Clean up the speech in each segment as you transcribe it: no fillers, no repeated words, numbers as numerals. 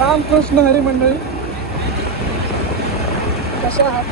रामकृष्ण हरी मंडळी, कशा आहात?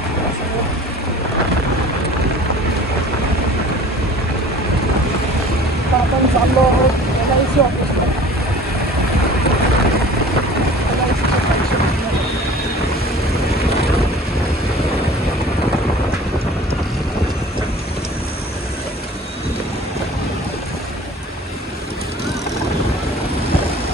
आपण चाललो आहोत LIC ऑफिसला.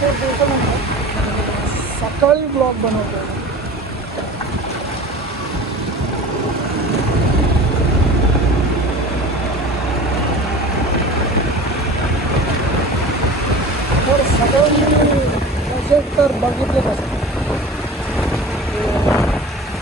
LICचं फंक्शन सकाळी ब्लॉग बनवतो. तर सगळ्यांनी प्रोजेक्ट तर बघितलेच असतात.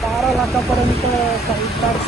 12 लाखापर्यंत काही टॅक्स.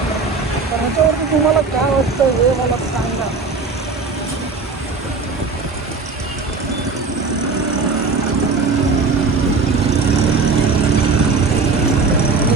तर ह्याच्यावरती तुम्हाला काय वाटतं हे मला सांगा.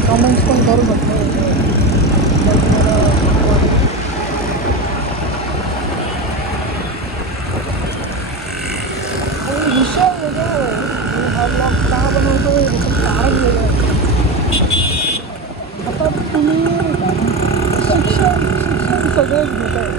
कमेंट्स पण करू शकतो. विषय वेगळा आहे. हा ब्लॉग का बनवतो याचं कारण वेगळं आहे. आता तुम्ही शिक्षण सगळेच घेत आहे,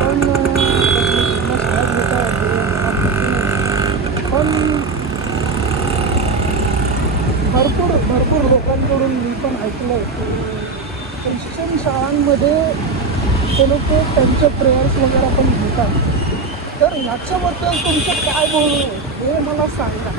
पण शाळेत घेत आहे. पण भरपूर लोकांकडून मी पण ऐकलं आहे की ख्रिश्चन शाळांमध्ये ते लोक त्यांचे प्रेयर्स वगैरे पण घेतात. तर ह्याच्याबद्दल तुमचं काय बोलणं हे मला सांगा.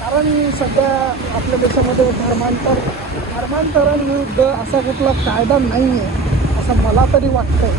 कारण सध्या आपल्या देशामध्ये धर्मांतरांविरुद्ध असा कुठला कायदा नाही आहे असं मला तरी वाटतं आहे.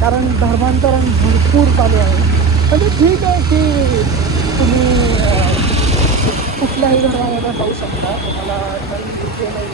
कारण धर्मांतरण भरपूर चालू आहे. म्हणजे ठीक आहे की तुम्ही कुठल्याही धर्मामध्ये जाऊ शकता. तुम्हाला काही नाही,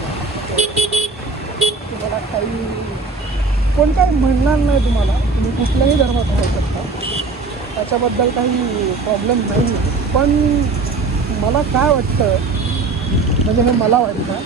तुम्हाला कोण काही म्हणणार नाही. तुम्ही कुठल्याही धर्मात राहू शकता, त्याच्याबद्दल काही प्रॉब्लेम नाही आहे. पण मला काय वाटतं, म्हणजे हे मला वाटतं,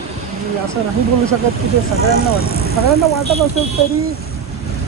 मी असं नाही बोलू शकत की ते सगळ्यांना वाटतं. सगळ्यांना वाटत असेल तरी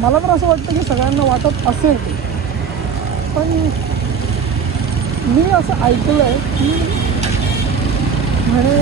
मला तर असं वाटतं की सगळ्यांना वाटत असेल. पण मी असं ऐकलं आहे की म्हणे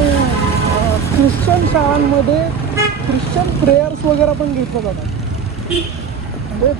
ख्रिश्चन शाळांमध्ये ख्रिश्चन प्रेयर्स वगैरे पण घेतलं जातात. म्हणजे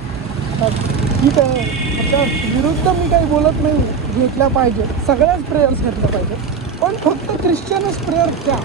ठीक आहे, त्याच्या विरुद्ध मी काही बोलत नाही, घेतल्या पाहिजे, सगळ्याच प्रेयर्स घेतल्या पाहिजे. पण फक्त ख्रिश्चनच प्रेयर क्या?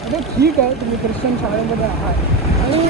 म्हणजे ठीक आहे, तुम्ही ख्रिश्चन शाळेमध्ये आहात आणि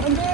म्हणजे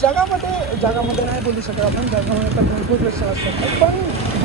जगामध्ये नाही बोलू शकत आपण, जगामध्ये तर भरपूर ख्रिश्चन असतात. पण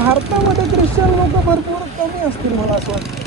भारतामध्ये ख्रिश्चन लोक भरपूर कमी असतील मला असं वाटतं.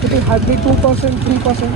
किती हार्डली 2%, 3%,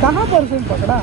10% पकडा.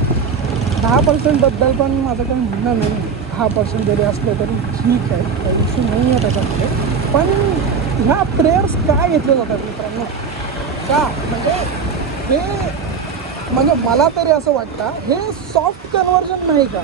10%बद्दल पण माझं काही म्हणणं नाही. 10% जरी असलं तरी ठीक आहे, काही इश्यू नाही आहे त्याच्यामध्ये. पण ह्या प्रेयर्स काय घेतले जातात मित्रांनो? का म्हणजे मला तरी असं वाटतं हे सॉफ्ट कन्व्हर्जन नाही का,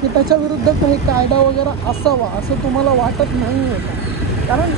की त्याच्याविरुद्ध काही कायदा वगैरे असावा असं तुम्हाला वाटत नाही आहे का? कारण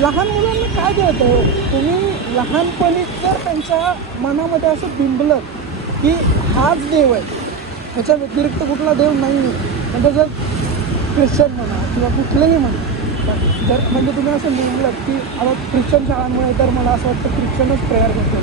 लहान मुलांना काय कळतं? तुम्ही लहानपणी जर त्यांच्या मनामध्ये असं बिंबलं की हाच देव आहे, ह्याच्या व्यतिरिक्त कुठला देव नाही आहे, म्हणजे जर ख्रिश्चन म्हणा किंवा कुठलंही म्हणा, जर म्हणजे तुम्ही असं बिंबलं की आता ख्रिश्चन शाळांमुळे तर मला असं वाटतं ख्रिश्चनच प्रेयर घेतलं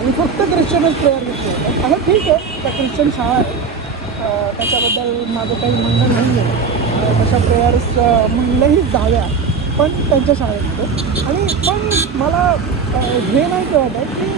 आणि फक्त ख्रिश्चनच प्रेयर घेतलं. आता ठीक आहे, त्या ख्रिश्चन शाळा आहे, त्याच्याबद्दल माझं काही म्हणणं नाही आहे. तशा प्रेयर्स म्हणलंही जाव्या, पण त्यांच्या शाळेत. आणि पण मला हे नाही कळत आहे की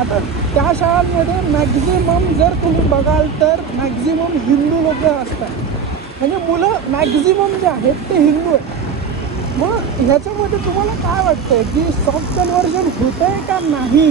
आता त्या शाळांमध्ये मॅक्झिमम जर तुम्ही बघाल तर मॅक्झिमम हिंदू लोक असतात. म्हणजे मुलं मॅक्झिमम जे आहेत ते हिंदू आहेत. मग ह्याच्यामध्ये तुम्हाला काय वाटतं की सॉफ्ट कन्व्हर्जन होतं आहे का नाही?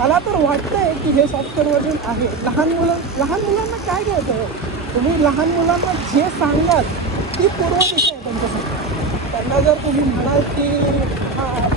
मला तर वाटतंय की हे सॉफ्ट कन्व्हर्जन आहे. लहान मुलांना काय घ्यायचं, तुम्ही लहान मुलांना जे सांगाल ती पूर्व दिशा आहे त्यांच्यासाठी. त्यांना जर तुम्ही म्हणाल की हां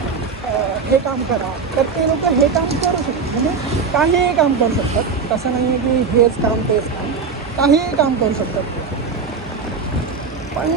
हे काम करा, तर ते लोक हे काम करू शकतात. म्हणजे काहीही काम करू शकतात. तसं नाही आहे की हेच काम तेच काम, काहीही काम करू शकतात. पण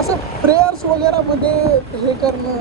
असं प्रेयर्स वगैरेमध्ये हे करणं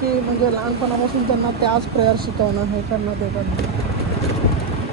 की म्हणजे लहानपणापासून त्यांना त्याच प्रेयर शिकवणं, हे करणं ते करणं.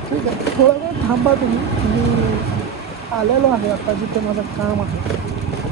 ठीक आहे, थोडा वेळ थांबा तुम्ही. मी आलेलो आहे आता जिथे माझं काम आहे,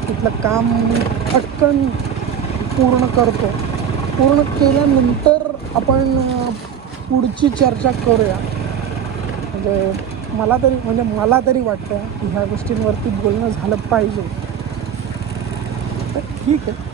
तिथलं काम मी पटकन पूर्ण करतो. पूर्ण केल्यानंतर आपण पुढची चर्चा करूया. मला तरी वाटतं की ह्या गोष्टींवरती बोलणं झालं पाहिजे. तर ठीक आहे.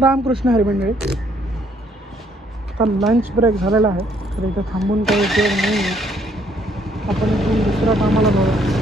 रामकृष्ण हरी मंडळी, आता लंच ब्रेक झालेला आहे, तर इथं थांबून काही उपयोग नाही आहे. आपण इथून दुसऱ्या कामाला जाऊया.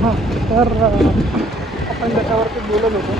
हां, तर आपण त्याच्यावरती बोलत होतो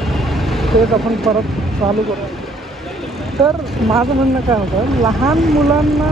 तेच आपण परत चालू करूया. तर माझं म्हणणं काय होतं, लहान मुलांना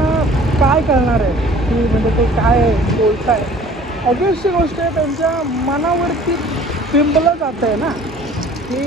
काय कळणार आहे की म्हणजे ते काय बोलत आहे. ऑब्वियसली गोष्ट आहे, त्यांच्या मनावरती बिंबलं जातं आहे ना की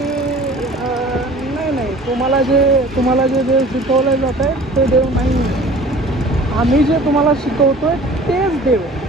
नाही तुम्हाला जे देव शिकवलं जातं आहे ते देव नाही आहे. आम्ही जे तुम्हाला शिकवतो आहे तेच देव आहे,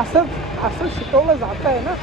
असं शिकवलं जातं आहे ना.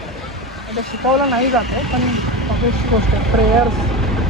आता शिकवलं नाही जात आहे, पण ऑब्वियसली गोष्ट आहे.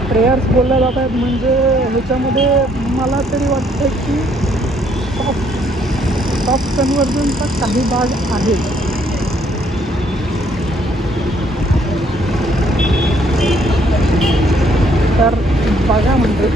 प्रेयर्स बोलल्या जात आहेत, म्हणजे ह्याच्यामध्ये मला तरी वाटतं की सॉफ्ट कन्व्हर्जनचा काही भाग आहे. तर बघा, म्हणजे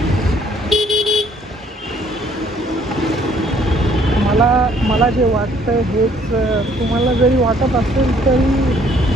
मला जे वाटतं हेच तुम्हाला जरी वाटत असेल तरी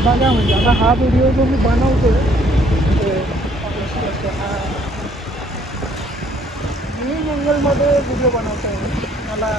बघा. म्हणजे आता हा व्हिडिओ जो मी बनवतो हा ग्रीन अँगलमध्ये व्हिडिओ बनवतो आहे, मला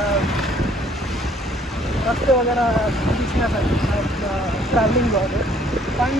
रस्ते वगैरे दिसण्यासाठी ट्रॅव्हलिंग ब्लॉग आहे. पण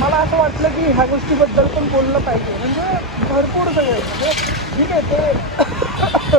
मला असं वाटलं की ह्या गोष्टीबद्दल पण बोललं पाहिजे. म्हणजे भरपूर सगळे, म्हणजे ठीक आहे ते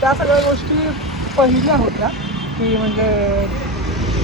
त्या सगळ्या गोष्टी पहिल्या होत्या की म्हणजे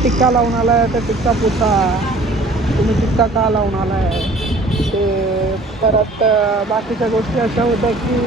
टिक्का लावून आला आहे तर टिक्का पुसा, तुम्ही टिक्का का लावून आला आहे. ते परत बाकीच्या गोष्टी अशा होत्या की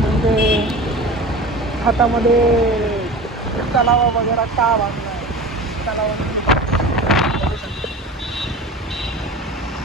म्हणजे हातामध्ये तलावा वगैरे का बांधला आहे, तलावामध्ये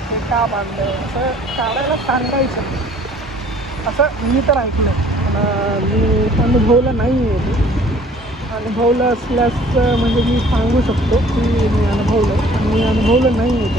ते का बांधलं आहे, असं काढायला सांगायचं. असं मी तर ऐकलं, मी अनुभवलं नाही आहे. ते अनुभवलं असल्यास म्हणजे मी सांगू शकतो की मी अनुभवलं नाही आहे.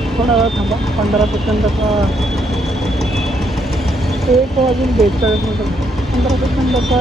ते थोडा वेळ थांबा, 15 सेकंदाचा 1:42 15 सेकंदाचा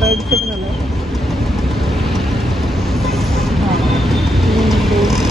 राईड सिग्नल आहे. हां, 3, 2.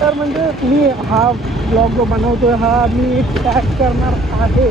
तर म्हणजे मी हा ब्लॉग जो बनवतो आहे हा मी टॅग करणार आहे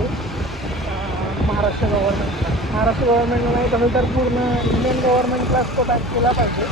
महाराष्ट्र गव्हर्नमेंटला नाही तसं तर पूर्ण इंडियन गव्हर्नमेंटलाच तो टॅग केला पाहिजे.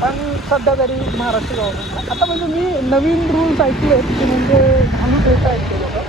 पण सध्या तरी महाराष्ट्र गव्हर्नमेंटला. आता म्हणजे मी नवीन रूल्स ऐकले की म्हणजे घालून ठेवता ऐकले होतं.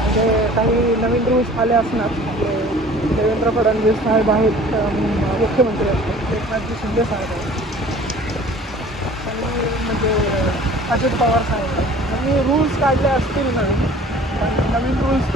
म्हणजे काही नवीन रूल्स आले असणार. आपले देवेंद्र फडणवीस साहेब आहेत, मुख्यमंत्री असतात, एकनाथजी शिंदे साहेब आहेत, आणि म्हणजे अजित पवार साहेब यांनी रूल्स काढले असतील ना. पण नवीन रूल्स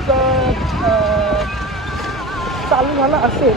चालू झाला असेल,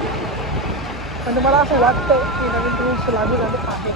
म्हणजे मला असं वाटतं की नवीन रूल्स लागू झाले आहेत.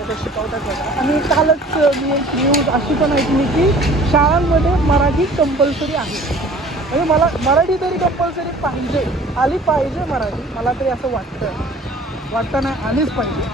लोक शिकवतात बघा. आणि कालच मी एक न्यूज अशी पण ऐकली की शाळांमध्ये मराठी कंपल्सरी आहे. म्हणजे मला मराठी तरी कंपल्सरी पाहिजे, आली पाहिजे मराठी. मला तरी असं वाटतं नाही, आलीच पाहिजे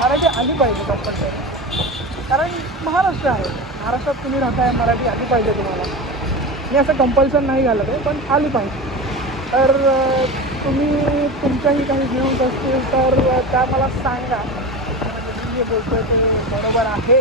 मराठी, आली पाहिजे कंपल्सरी. कारण महाराष्ट्र आहे, महाराष्ट्रात तुम्ही राहताय, मराठी आली पाहिजे तुम्हाला. मी असं कंपल्सन नाही घालत आहे, पण आली पाहिजे. तर तुम्ही तुमच्याही काही व्ह्यूज असतील तर त्या मला सांगा. म्हणजे मी जे बोलतो आहे ते बरोबर आहे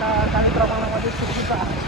का काही प्रमाणामध्ये चुकीचं आहे,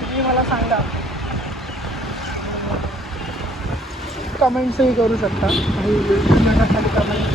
तुम्ही मला सांगा. कमेंट्सही करू शकता, काही खाली कमेंट्स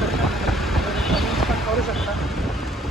पण करू शकता.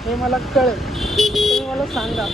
हे मला कळेल, तुम्ही मला सांगा.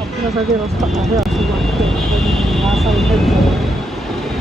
आपल्यासाठी रस्ता आहे असं वाटतं, पण या साईडलाच झालं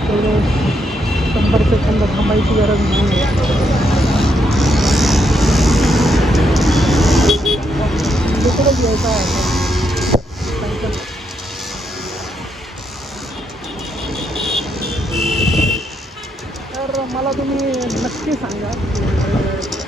तेवढं 100 सेकंद थांबायची गरज नाही आहे. तिकडंच यायचं आहे. तर मला तुम्ही नक्की सांगा की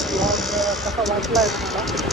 ब्लॉग कसा वाटला आहे तुम्हाला.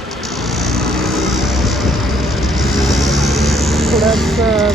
थोड्याच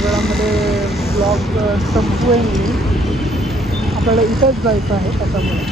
वेळामध्ये ब्लॉग संपवेन मी. आपल्याला इथंच जायचं आहे त्याच्यामुळे.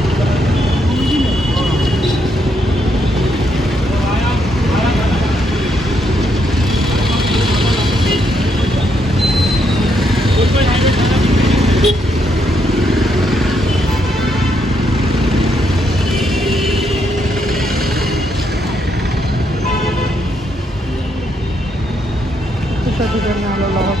त्या ठिकाणी आलेलो आहोत.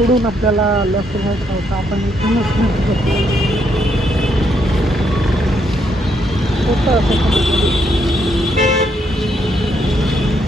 उडून आपल्याला लेफ्ट घ्यायचा होता, आपण इथूनच होतं असं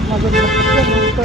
माझं नव्हतं.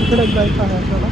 इकडेच जायचं आहे आपल्याला.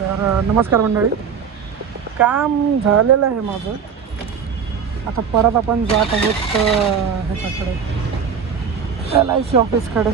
तर नमस्कार मंडळी, काम झालेलं आहे माझं. आता परत आपण जात आहोत ह्याच्याकडे, LIC ऑफिसकडे.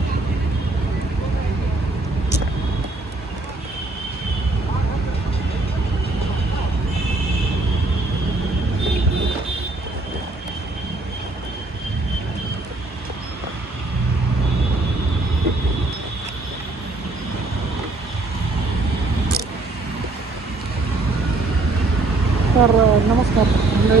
तर नमस्कार मंडळी,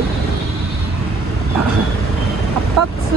आत्ताच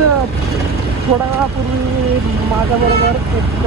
थोड्या वेळापूर्वी माझ्याबरोबर एक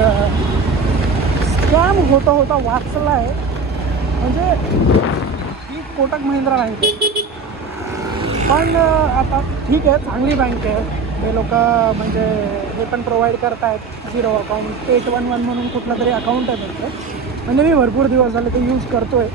स्कॅम होता वाचला आहे. म्हणजे ही कोटक महिंद्रा बँक आहे, पण आता ठीक आहे, चांगली बँक आहे. हे लोक म्हणजे हे पण प्रोव्हाइड करत आहेत 0 अकाउंट 811 म्हणून कुठलं तरी अकाउंट आहे त्यांचं. म्हणजे मी भरपूर दिवस झाले ते यूज करतो आहे.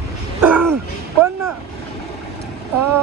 पण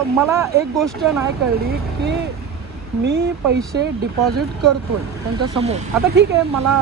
मला एक गोष्ट नाही कळली की मी पैसे डिपॉझिट करतो आहे त्यांच्यासमोर. आता ठीक आहे, मला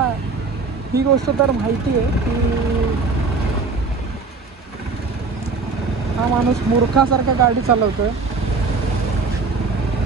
ही गोष्ट तर माहिती आहे की हा माणूस मूर्खासारखा गाडी चालवतो आहे.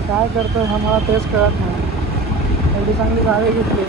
काय करतो हा मला तेच कळत नाही. एवढी चांगली गाडी घेतली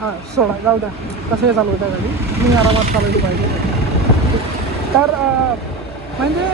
हां सोडा जाऊ द्या, कसंही चालू होत्या गाडी, मी आरामात चालवली पाहिजे. तर म्हणजे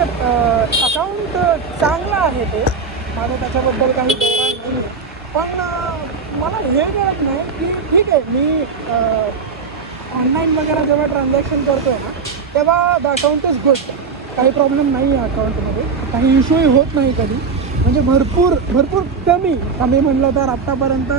अकाउंट चांगलं आहे ते, माझं त्याच्याबद्दल काही तक्रार नाही आहे. पण मला हे कळत नाही की ठीक आहे, मी ऑनलाईन वगैरे जेव्हा ट्रान्झॅक्शन करतो आहे ना, तेव्हा द अकाउंट इज गुड, काही प्रॉब्लेम नाही आहे अकाउंटमध्ये, काही इश्यूही होत नाही कधी. म्हणजे भरपूर भरपूर कमी म्हणलं तर आत्तापर्यंत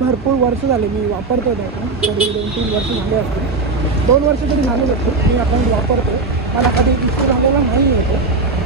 भरपूर वर्ष झाले मी वापरतो ते अकाउंट, तरी 2-3 वर्ष झाले असतील, 2 वर्ष तरी झाले असतील मी अकाउंट वापरतो, मला कधी इश्यू झालेला नाही आहे.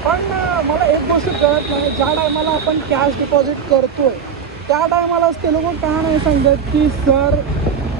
पण मला एक गोष्ट कळत नाही, ज्या टायमाला आपण कॅश डिपॉझिट करतो आहे त्या टायमालाच ते लोक का नाही सांगत की सर,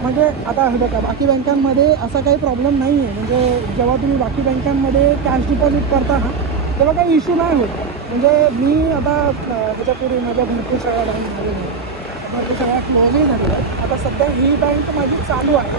म्हणजे आता हे बघा बाकी बँकांमध्ये असा काही प्रॉब्लेम नाही आहे, म्हणजे जेव्हा तुम्ही बाकी बँकांमध्ये कॅश डिपॉझिट करता ना तेव्हा काही इश्यू नाही होत. म्हणजे मी आता ह्याच्यापूर्वी माझ्या भरपूर सगळ्या बँक झालेल्या आहेत, भरपूर सगळ्या क्लोजही झालेल्या आहेत, आता सध्या ही बँक माझी चालू आहे.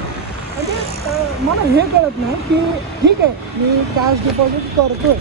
म्हणजे मला हे कळत नाही की ठीक आहे मी कॅश डिपॉझिट करतो आहे,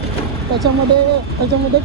त्याच्यामध्ये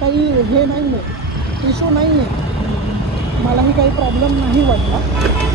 काही हे नाही आहे, इश्यू नाही आहे, मलाही काही प्रॉब्लेम नाही वाटला,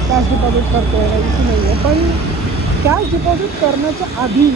कॅश डिपॉझिट करतो आहे इश्यू नाही आहे. पण कॅश डिपॉझिट करण्याच्या आधी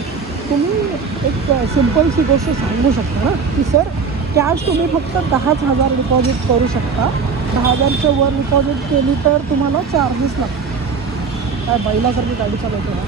तुम्ही एक सिम्पलशी गोष्ट सांगू शकता ना की सर, कॅश तुम्ही फक्त 10,000 डिपॉझिट करू शकता, 10,000च्या वर डिपॉझिट केली तर तुम्हाला चार्जेस लागतात. काय बैलासारखी गाडी चालवतो ना,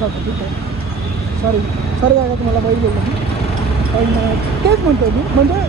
जातो ठीक आहे, सॉरी काय का तुम्हाला बैल बोललो मी, पण तेच म्हणतो मी, म्हणजे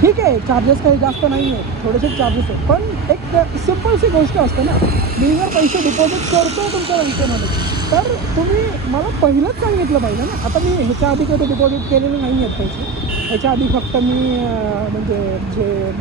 ठीक आहे चार्जेस काही जास्त नाही आहेत, थोडेसे चार्जेस आहेत, पण एक सिम्पलशी गोष्ट असते ना, मी जर पैसे डिपॉझिट करतो तुमच्या बँकेमध्ये तर तुम्ही मला पहिलंच सांगितलं पाहिजे ना. आता मी ह्याच्या आधी कधी डिपॉझिट केलेले नाही आहेत पैसे, ह्याच्या आधी फक्त मी म्हणजे जे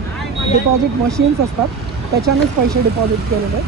डिपॉझिट मशीन्स असतात त्याच्यानेच पैसे डिपॉझिट केलेले,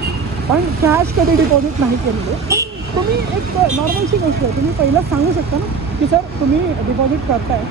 पण कॅश कधी डिपॉझिट नाही केलेले. पण तुम्ही एक नॉर्मलशी गोष्ट आहे, तुम्ही पहिलंच सांगू शकता ना की सर तुम्ही डिपॉझिट करताय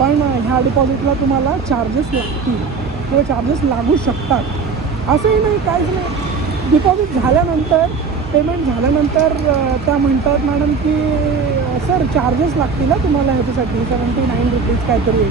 पण ह्या डिपॉझिटला तुम्हाला चार्जेस लागतील किंवा चार्जेस लागू शकतात, असंही नाही काहीच नाही. डिपॉझिट झाल्यानंतर पेमेंट झाल्यानंतर त्या म्हणतात मॅडम की सर चार्जेस लागतील ना तुम्हाला ह्याच्यासाठी, 79 रुपीज काहीतरी.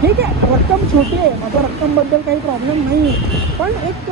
ठीक आहे रक्कम छोटी आहे, माझ्या रक्कमबद्दल काही प्रॉब्लेम नाही आहे, पण एक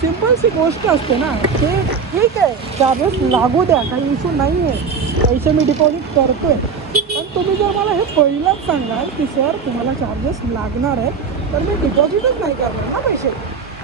सिम्पलशी गोष्ट असते ना, ते ठीक आहे चार्जेस लागू द्या, काही इश्यू नाही आहे, पैसे मी डिपॉझिट करतो आहे, पण तुम्ही जर मला हे पहिलंच सांगाल की सर तुम्हाला चार्जेस लागणार आहे तर मी डिपॉझिटच नाही करणार ना पैसे,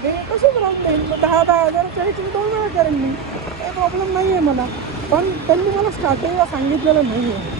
मी कसं राहून देईन, 10,000च्या ह्याची 2 वेळा करेन मी, काही प्रॉब्लेम नाही आहे मला. पण त्यांनी मला स्टार्टिंगला सांगितलेलं नाही आहे.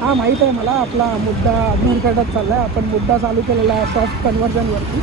हां माहीत आहे मला, आपला मुद्दा भरकटत चालला आहे, आपण मुद्दा चालू केलेला आहे सॉफ्ट कन्व्हर्जनवरती.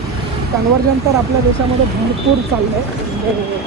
कन्व्हर्जन तर आपल्या देशामध्ये भरपूर चाललं आहे, म्हणजे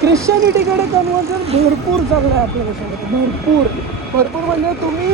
ख्रिश्चनिटीकडे कन्व्हर्जन भरपूर चाललं आहे आपल्या देशामध्ये, भरपूर म्हणजे तुम्ही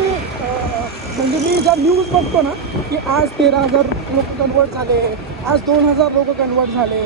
म्हणजे मी जर न्यूज बघतो ना की आज 13,000 लोक कन्वर्ट झाले, आज 2,000 लोक कन्वर्ट झाले,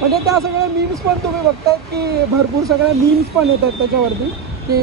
म्हणजे त्या सगळ्या मीम्स पण तुम्ही बघतायत की भरपूर सगळ्या मीम्स पण येतात त्याच्यावरती की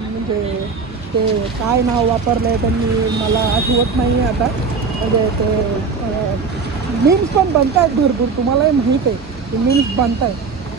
म्हणजे ते काय नाव वापरलं आहे त्यांनी मला आठवत नाही आहे आता, म्हणजे ते मीम्स पण बनत आहेत भरपूर, तुम्हालाही माहीत आहे की मीम्स बनत आहेत,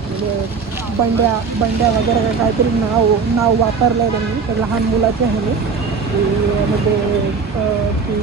म्हणजे बंड्या वगैरे काहीतरी नाव वापरलं आहे त्यांनी, तर लहान मुलाचे ह्याने म्हणजे की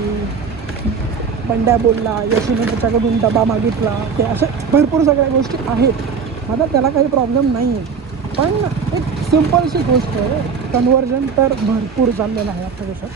बंड्या बोलला, यशूने त्याच्याकडून डबा मागितला, ते अशा भरपूर सगळ्या गोष्टी आहेत, माझा त्याला काही प्रॉब्लेम नाही आहे. पण एक सिम्पलशी गोष्ट आहे, कन्व्हर्जन तर भरपूर चाललेलं आहे आपल्या देशात,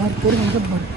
भरपूर म्हणजे भरपूर.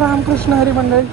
रामकृष्ण हरी मंडळी,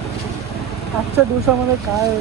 आजच्या दिवसामध्ये काय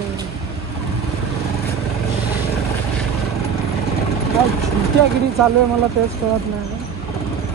झुट्यागिरी चालू आहे मला तेच कळत नाही.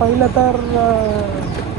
पहिलं तर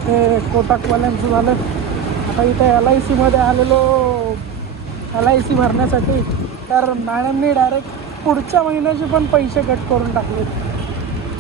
हे कोटकवाल्यांचं झालं, आता इथे LICमध्ये आलेलो LIC भरण्यासाठी, तर मॅडमनी डायरेक्ट पुढच्या महिन्याचे पण पैसे कट करून टाकले.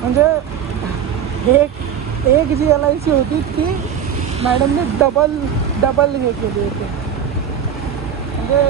म्हणजे एक जी LIC होती ती मॅडमने डबल हे केली होते, म्हणजे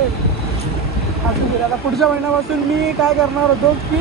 अगदी. आता पुढच्या महिन्यापासून मी काय करणार होतो की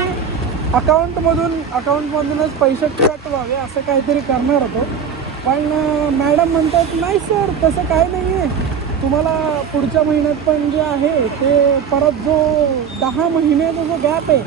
अकाउंटमधूनच पैसे कट व्हावे असं काहीतरी करणार होतो, पण मॅडम म्हणतात नाही सर तसं काय नाही आहे, तुम्हाला पुढच्या महिन्यात पण जे आहे ते परत जो 10 महिन्याचा जो गॅप आहे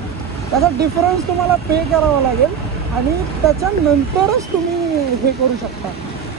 त्याचा डिफरन्स तुम्हाला पे करावा लागेल आणि त्याच्यानंतरच तुम्ही हे करू शकता,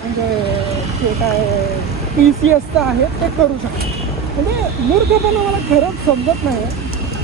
म्हणजे जे काय PCSचं आहे ते करू शकता. म्हणजे मूर्खपणा मला खरंच समजत नाही.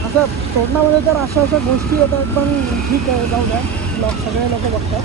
असं तोंडामध्ये तर अशा गोष्टी येतात, पण ठीक आहे जाऊ द्या, सगळे लोक बघतात,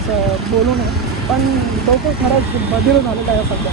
असं बोलू नये. पण डोकं खरंच बधीर झालेलं आहे सध्या.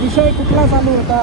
विषय कुठला चालू होता,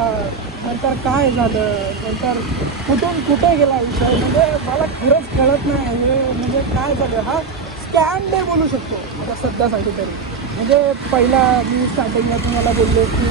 नंतर काय झालं, नंतर कुठून कुठे गेला विषय, म्हणजे मला खरंच कळत नाही. हे म्हणजे काय झालं, हा स्कॅम डे बोलू शकतो आता सध्यासाठी तरी. म्हणजे पहिला मी स्टार्टिंगला तुम्हाला बोललो की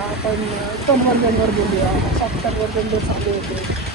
आपण कन्व्हर्जनवर बोलूया, सॉफ्ट कन्व्हर्जन जे चालू होते.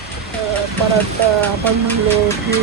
परत आपण म्हणलो की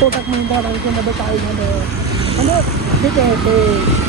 कोटक महिंद्रा बँकेमध्ये काय झालं, म्हणजे ठीक आहे ते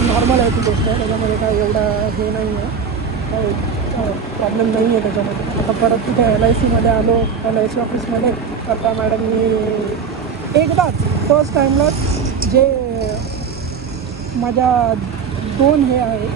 नॉर्मल आहे ती गोष्ट, त्याच्यामध्ये काय एवढा हे नाही आहे, काही प्रॉब्लेम नाही आहे त्याच्यामध्ये. आता परत तिथे LICमध्ये आलो, LIC ऑफिसमध्ये करता मॅडमनी एकदाच फर्स्ट टाईमलाच जे माझ्या 2 हे आहे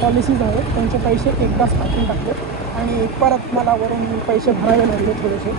पॉलिसीज आहेत त्यांचे पैसे एकदाच काढून टाकले आणि परत मला वरून पैसे भरावे लागले थोडेसे.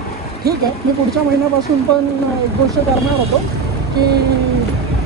ठीक आहे, मी पुढच्या महिन्यापासून पण एक गोष्ट करणार होतो की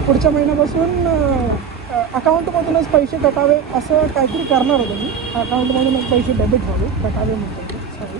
पुढच्या महिन्यापासून अकाउंटमधूनच पैसे कटावे असं काहीतरी करणार होतो मी. अकाउंटमधूनच पैसे डेबिट व्हावे, कटावे म्हणतो सॉरी,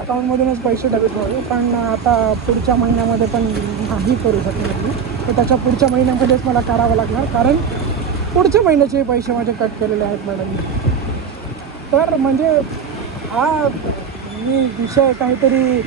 अकाउंटमधूनच पैसे डेबिट व्हावे. पण आता पुढच्या महिन्यामध्ये पण नाही करू शकणार मी, तर त्याच्या पुढच्या महिन्यामध्येच मला करावं लागणार, कारण पुढच्या महिन्याचे पैसे माझे कट केलेले आहेत मॅडमनी. तर म्हणजे हा मी विषय काहीतरी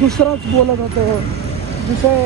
दुसराच बोलत होतो, विषय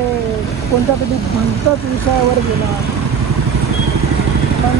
कोणत्या तरी भलत्याच विषयावर गेला. पण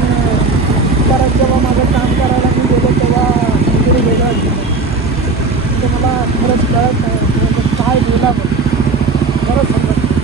परत जेव्हा माझं काम करायला मी गेलो तेव्हा काहीतरी वेगळंच झालं. म्हणजे मला खरंच कळत नाही म्हणजे काय बोलावं, खरंच समजत नाही.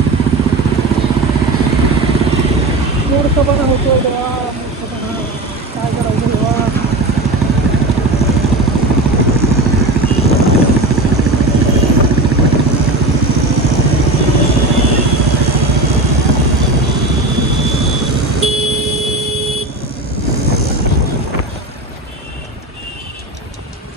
मूर्खपणा होतो तेव्हा, मूर्खपणा काय करायचं तेव्हा.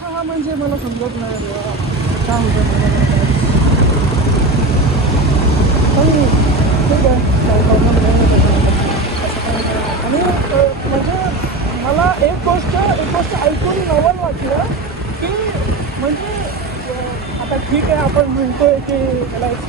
हा म्हणजे मला समजत नाही तेव्हा काय होतं मला काय. पण ठीक आहे, काही प्रॉब्लेम नाही त्याच्यामध्ये असं काही नाही. आणि म्हणजे मला एक गोष्ट ऐकून नवल वाटलं की म्हणजे आता ठीक आहे आपण म्हणतो आहे की LIC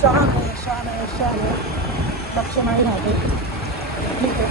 शान आहे, शान आहे, शान आहे, लक्ष नाही राहते. ठीक आहे,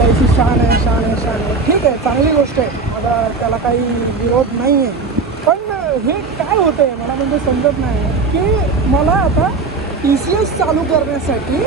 LIC शान आहे, शान आहे, शान आहे, ठीक आहे, चांगली गोष्ट आहे, मला त्याला काही विरोध नाही आहे. पण हे काय होतं आहे मला म्हणजे समजत नाही की मला आता TCS चालू करण्यासाठी 1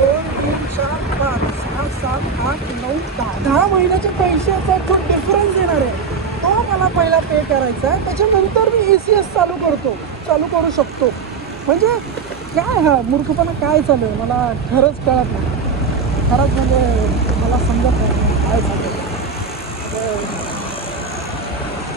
2 3 4 5 6 7 8 9 10 महिन्याच्या पैशाचा जो डिफरन्स येणार आहे तो मला पहिला पे करायचा आहे, त्याच्यानंतर मी ECS चालू करू शकतो. म्हणजे काय हा मूर्खपणा काय चालू आहे मला खरंच कळत नाही. खरंच म्हणजे मला समजत नाही काय चालू आहे.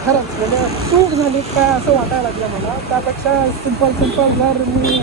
खरंच म्हणजे चूक झाली काय असं वाटायला लागलं मला. त्यापेक्षा सिंपल जर मी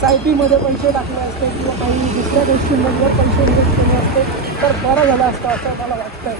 SIPमध्ये पैसे टाकले असते किंवा काही दुसऱ्या गोष्टींमध्ये जर पैसे इन्व्हेस्ट केले असते तर बरं झालं असतं असं मला वाटतं.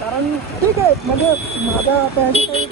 कारण ठीक आहे म्हणजे माझा त्याची काही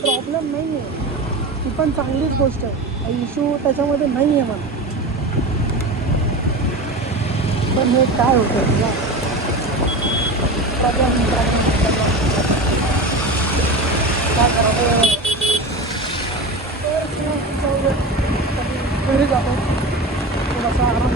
प्रॉब्लेम नाही आहे, ती पण चांगलीच गोष्ट आहे, काही इश्यू त्याच्यामध्ये नाही आहे मला. पण हे काय होतं मला काय करावं. घरी जातो, थोडासा आराम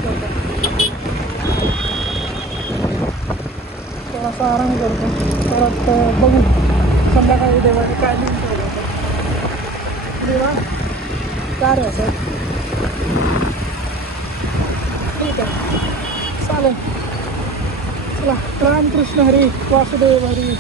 करतो, परत बघू संध्याकाळी देवाने काय लिहून ठेवलं होतं. देवा काय रे असं. ठीक आहे चालेल, चला. रामकृष्ण हरी, वासुदेव हरी,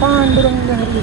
पांडुरंग हरी.